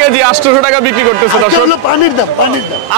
KG 800 টাকা বিক্রি করতেছে দর্শক। পানির দাম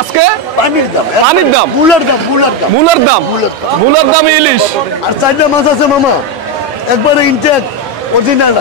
আজকে পানির দাম মূলার দাম ইলিশ। আর চারটা মাছ আছে মামা, একবারে ইনটেক অরিজিনাল।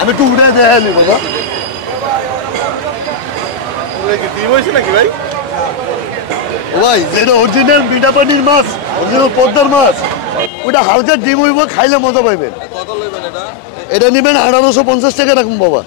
আমি একটু উঠে দেখালি বাবা। নাকি ভাই ভাই যেটা অরিজিনাল মিঠা পানির মাছ, অরিজিনাল পদ্মার মাছ, ওটা হালকা ডিম হইব, খাইলে মজা পাইবেন। এটা নেবেন 1850 টাকা রাখুন বাবা।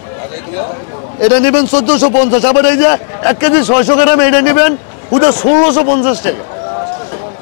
এটা নেবেন 1450। আবার এই যে 1 কেজি 600 গ্রাম এটা নেবেন, ওটা 1650 টাকা।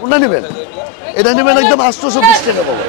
ওটা নেবেন, এটা নেবেন একদম 820 টাকা বাবা।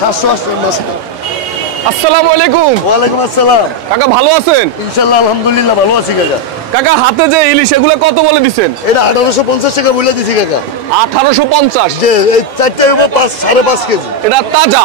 780 টাকা। আসসালামু আলাইকুম। ওয়ালাইকুম আসসালাম। কাকা ভালো আছেন? ইনশাআল্লাহ আলহামদুলিল্লাহ ভালো আছি কাকা। কাকা হাতে যে ইলিশ এগুলো কত বলে দিচ্ছেন? এটা 1850 টাকা বলে দিছি কাকা। 1850? যে এই চারটা হইব 5.5 কেজি। এটা তাজা?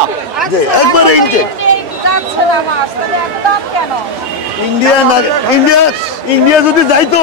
যে একবারে ইনটেক। ইন্ডিয়া না, ইন্ডিয়া যদি যাইতো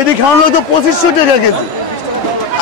এটি খাওয়ানো তো 2500 টাকা কেজি,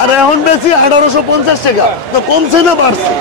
আর এখন বেশি 1850 টাকা। তো কমছে না বাড়ছে?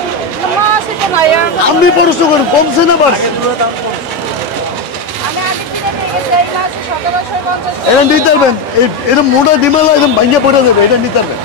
আপনি পরিশ্রম করুন, কমছে না বাড়ছে? এটা নিতে পারবেন, এরকম মোটা ডিমালা এরকম ভাঙ্গা পড়ে যাবে, এটা নিতে পারবেন,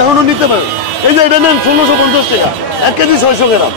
এখনো নিতে পারবেন। এই যে এটা নেন 1650 টাকা, 1 কেজি 600 গ্রাম।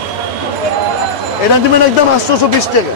এটা দিবেন একদম 820 টাকা।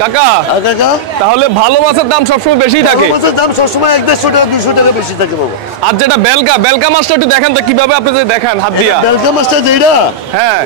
কাকা কাকা তাহলে ভালো মাছের দাম সবসময় বেশি থাকে? মাছের দাম সবসময় 150 টাকা 200 টাকা বেশি থাকে বাবা। আর যেটা বেলকা মাছটা একটু দেখেন তো কিভাবে আপনি যদি দেখান হাত দিয়া। বেলকা মাছটা যেটা, হ্যাঁ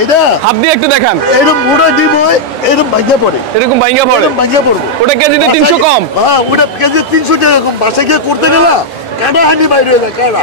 এইটা হাত দিয়ে একটু দেখান। এরকম মোটা ডিম হয়, এরকম ভাঙ্গা পড়ে, এরকম ভাঙ্গা পড়ে? ভাঙ্গা পড়বে। ওটা কেজিতে 300 কম? হ্যাঁ, ওটা কেজি 300 টাকা কম। বাসায় গিয়ে করতে গেলে কাটা হাঁটি বাইরে হয়ে যায়, কাটা।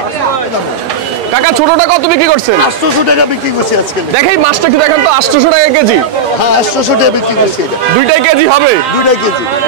কাকা ছোটটা কত বিক্রি করছেন? 800 টাকা বিক্রি করছি আজকে। দেখেই মাছটা একটু দেখেন তো। 800 টাকা কেজি? হ্যাঁ 800 টাকা বিক্রি করছি। এটা দুইটাই কেজি হবে?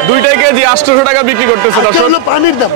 দুইটাই কেজি 800 টাকা বিক্রি করতেছে দর্শক। পানির দাম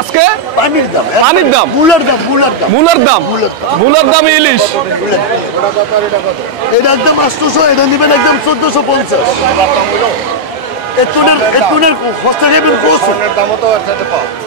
আজকে পানির দাম মূলার দাম ইলিশ। এটা একদম 800, এটা নেবেন একদম 1450।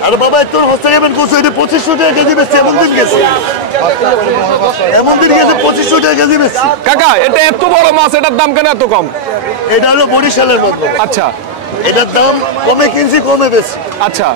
আরে বাবা এত হস্তা খাবেন কোসো, এটা 2500 টাকা কেজি বেশি। এমন দিন গেছে 2500 টাকা কেজি বেশি। কাকা এটা এত বড় মাছ, এটার দাম কেন এত কম? এটা হলো বরিশালের মধ্যে। আচ্ছা, এটার দাম কমে কিনছি, কমে বেশি। আচ্ছা,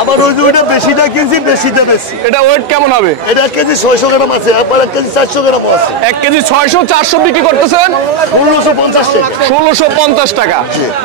আবার ওই যে ওইটা বেশিটা কিনছি, বেশিটা বেশি। এটা ওয়েট কেমন হবে? এটা 1 কেজি 600 গ্রাম আছে, আবার 1 কেজি 400 গ্রাম আছে। 1 কেজি 600 400 বিক্রি করতেছেন 1650 টাকা। 1650 টাকা।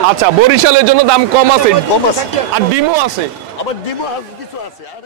আচ্ছা, বরিশালের জন্য দাম কম আছে। কম আছে, আর ডিমও আছে? আবার ডিমও কিছু আছে। আর